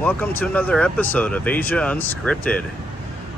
Welcome to another episode of Asia Unscripted.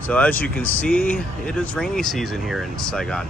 So as you can see, it is rainy season here in Saigon.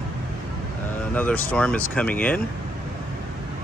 Another storm is coming in,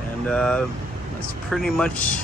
and that's pretty much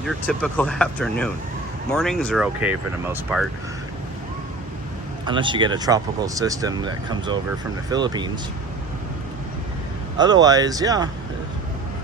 your typical afternoon. Mornings are okay for the most part, unless you get a tropical system that comes over from the Philippines. Otherwise, yeah,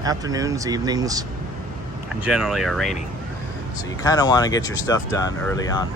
afternoons, evenings generally are rainy. So you kind of want to get your stuff done early on.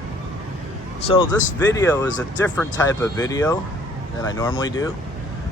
So this video is a different type of video than I normally do.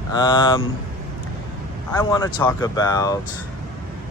I want to talk about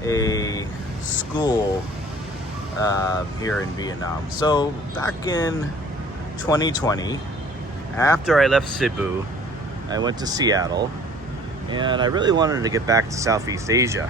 a school here in Vietnam. So back in 2020, after I left Cebu, I went to Seattle, and I really wanted to get back to Southeast Asia.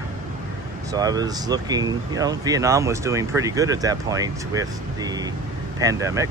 So I was looking, Vietnam was doing pretty good at that point with the pandemic.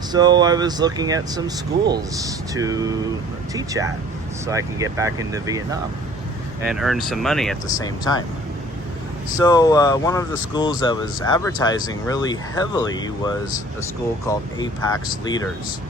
So I was looking at some schools to teach at so I can get back into Vietnam and earn some money at the same time. So one of the schools that was advertising really heavily was a school called APAX Leaders.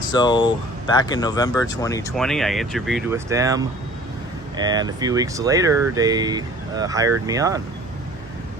So back in November 2020, I interviewed with them. And a few weeks later, they hired me on.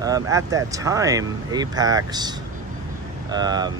At that time, APAX,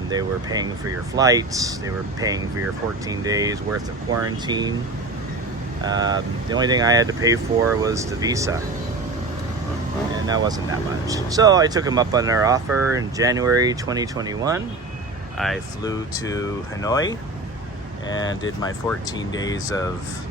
they were paying for your flights. They were paying for your 14 days worth of quarantine. The only thing I had to pay for was the visa. And that wasn't that much. So I took them up on their offer in January 2021. I flew to Hanoi and did my 14 days of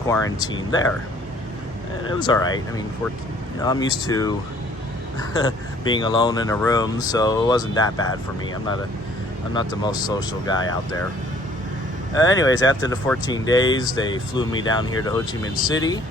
quarantine there, and it was all right. I mean, I'm used to being alone in a room, so it wasn't that bad for me. I'm not the most social guy out there. Anyways, after the 14 days, they flew me down here to Ho Chi Minh City,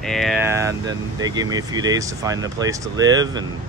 and then they gave me a few days to find a place to live, and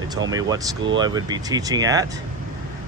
they told me what school I would be teaching at.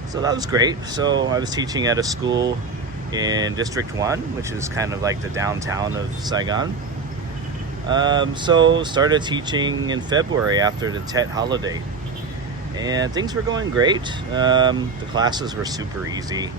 So that was great. So I was teaching at a school in District 1, which is kind of like the downtown of Saigon. So started teaching in February after the Tet holiday, and things were going great. The classes were super easy.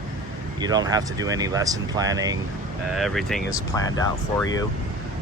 You don't have to do any lesson planning. Everything is planned out for you.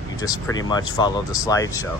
You just pretty much follow the slideshow.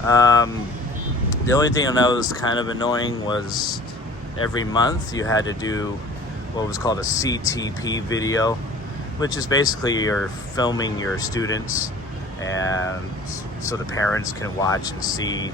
The only thing that was kind of annoying was every month you had to do what was called a CTP video, which is basically you're filming your students, and so the parents can watch and see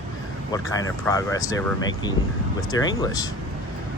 what kind of progress they were making with their English.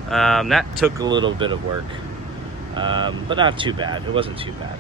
That took a little bit of work, but not too bad. It wasn't too bad.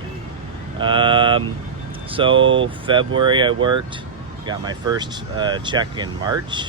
So February I worked, got my first check in March,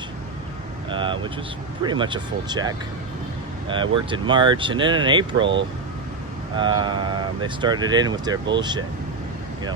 which was pretty much a full check. I worked in March, and then in April, they started in with their bullshit.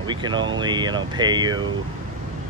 We can only, pay you,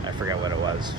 I forgot what it was,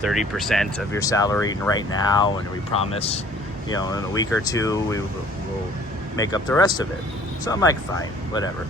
30% of your salary right now, and we promise, in a week or two, we'll make up the rest of it. So I'm like, fine, whatever.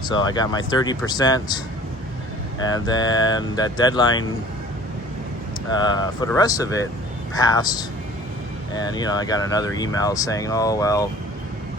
So I got my 30%, and then that deadline for the rest of it passed. And, I got another email saying, oh, well,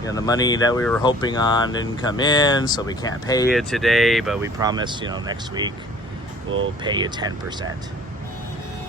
the money that we were hoping on didn't come in, so we can't pay you today, but we promise, next week we'll pay you 10%.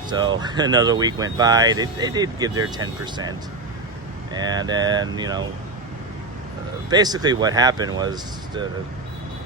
So another week went by. They did give their 10%. And then, basically what happened was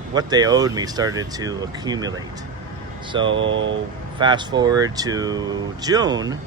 what they owed me started to accumulate. So fast forward to June.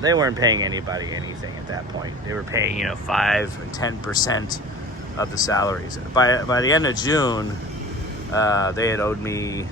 They weren't paying anybody anything at that point. They were paying, 5 and 10% of the salaries. By the end of June, they had owed me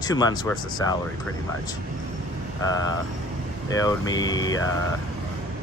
2 months worth of salary, pretty much. They owed me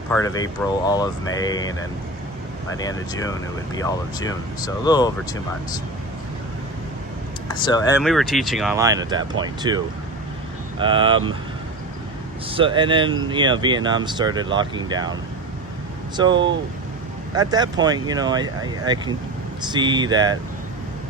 part of April, all of May, and then by the end of June, it would be all of June. So a little over 2 months. So, and we were teaching online at that point too. So, and then, Vietnam started locking down. So at that point, I can see that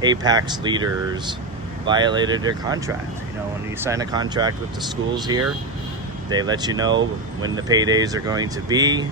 APAX Leaders violated their contract. when you sign a contract with the schools here, they let you know when the paydays are going to be,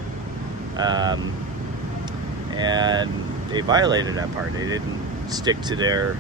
and they violated that part. They didn't stick to their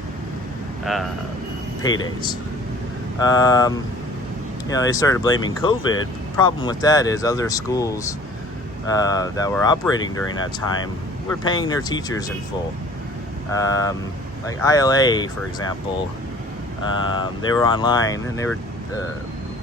paydays. They started blaming COVID. Problem with that is other schools that were operating during that time were paying their teachers in full. Like ILA, for example, they were online, and they were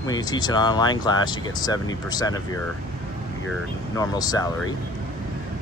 when you teach an online class, you get 70% of your normal salary,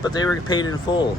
but they were paid in full.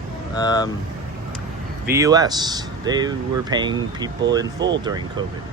VUS, they were paying people in full during COVID.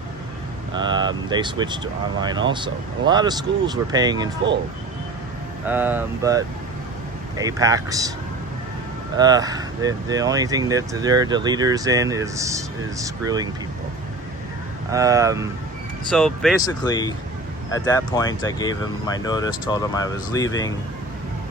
They switched to online also. A lot of schools were paying in full, but APAX, the only thing that they're the leaders in is screwing people. So basically, at that point, I gave him my notice, told him I was leaving,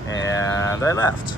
and I left.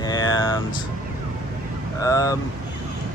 And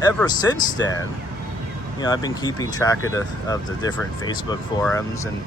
ever since then, I've been keeping track of the different Facebook forums, and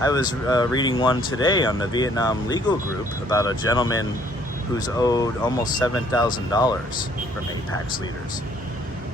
I was reading one today on the Vietnam legal group about a gentleman who's owed almost $7,000 from APAX Leaders.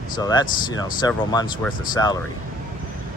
So that's, several months worth of salary.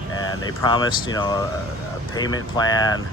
And they promised, a payment plan,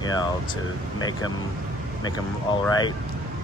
to make him all right.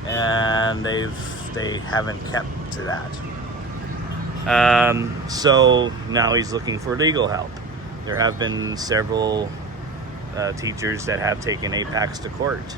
And they haven't kept to that. So now he's looking for legal help. There have been several teachers that have taken APAX to court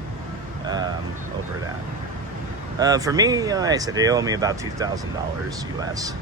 over that. For me, I said they owe me about $2,000 US,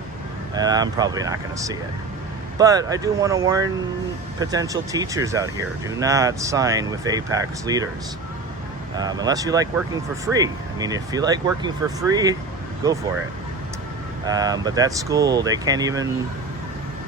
and I'm probably not going to see it. But I do want to warn potential teachers out here: do not sign with APAX Leaders unless you like working for free. I mean, if you like working for free, go for it. But that school, they can't even,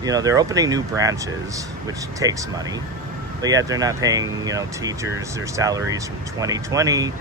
they're opening new branches, which takes money, but yet they're not paying, teachers their salaries from 2020,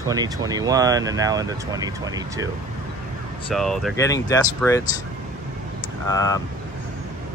2021, and now into 2022. So they're getting desperate,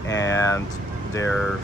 and they're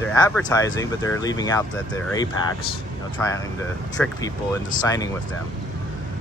advertising, but they're leaving out that they're APAX, trying to trick people into signing with them.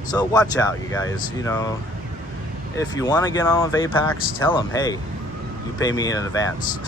So watch out, you guys. If you want to get on with APAX, tell them, hey, you pay me in advance.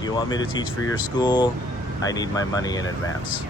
You want me to teach for your school? I need my money in advance.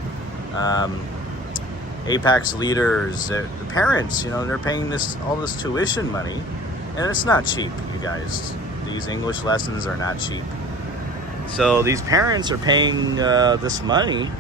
APAX Leaders, the parents, they're paying all this tuition money, and it's not cheap, you guys. These English lessons are not cheap. So these parents are paying this money,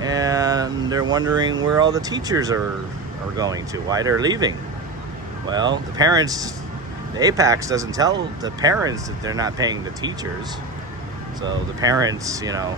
and they're wondering where all the teachers are going to, why they're leaving. Well, the APAX doesn't tell the parents that they're not paying the teachers. So the parents, have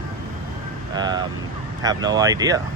no idea.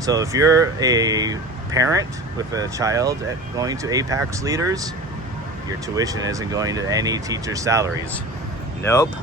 So if you're a parent with a child going to APAX Leaders, your tuition isn't going to any teacher salaries. Nope.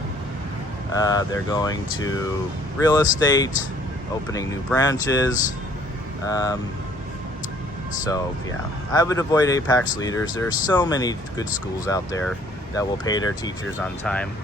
They're going to real estate, opening new branches. So yeah, I would avoid APAX Leaders. There are so many good schools out there that will pay their teachers on time.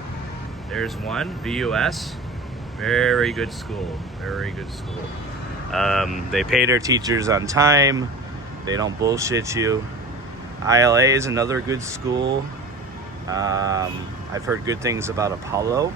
There's one, VUS, very good school, very good school. They pay their teachers on time. They don't bullshit you. ILA is another good school. I've heard good things about Apollo.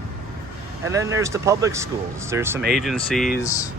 And then there's the public schools. There's some agencies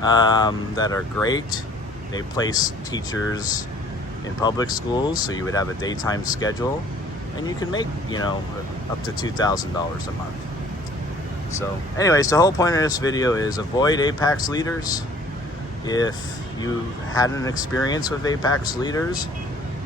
that are great. They place teachers in public schools, so you would have a daytime schedule, and you can make, up to $2,000 a month. So anyways, the whole point of this video is avoid APAX Leaders. If you had an experience with APAX Leaders,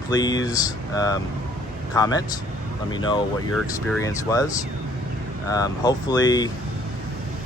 please comment. Let me know what your experience was. Hopefully,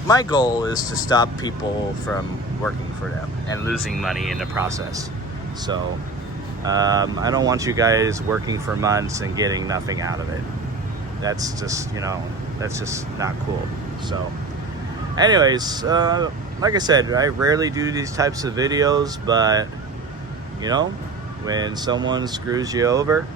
my goal is to stop people from working for them and losing money in the process. So I don't want you guys working for months and getting nothing out of it. That's just, that's just not cool. So anyways, like I said, I rarely do these types of videos, but when someone screws you over,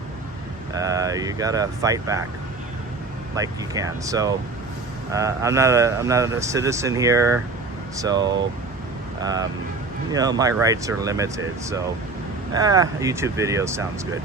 you gotta fight back like you can. So I'm not a citizen here, so my rights are limited. So a YouTube video sounds good.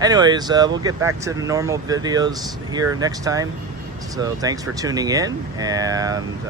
Anyways, we'll get back to the normal videos here next time. So thanks for tuning in, and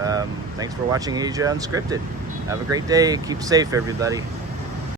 thanks for watching Asia Unscripted. Have a great day. Keep safe, everybody.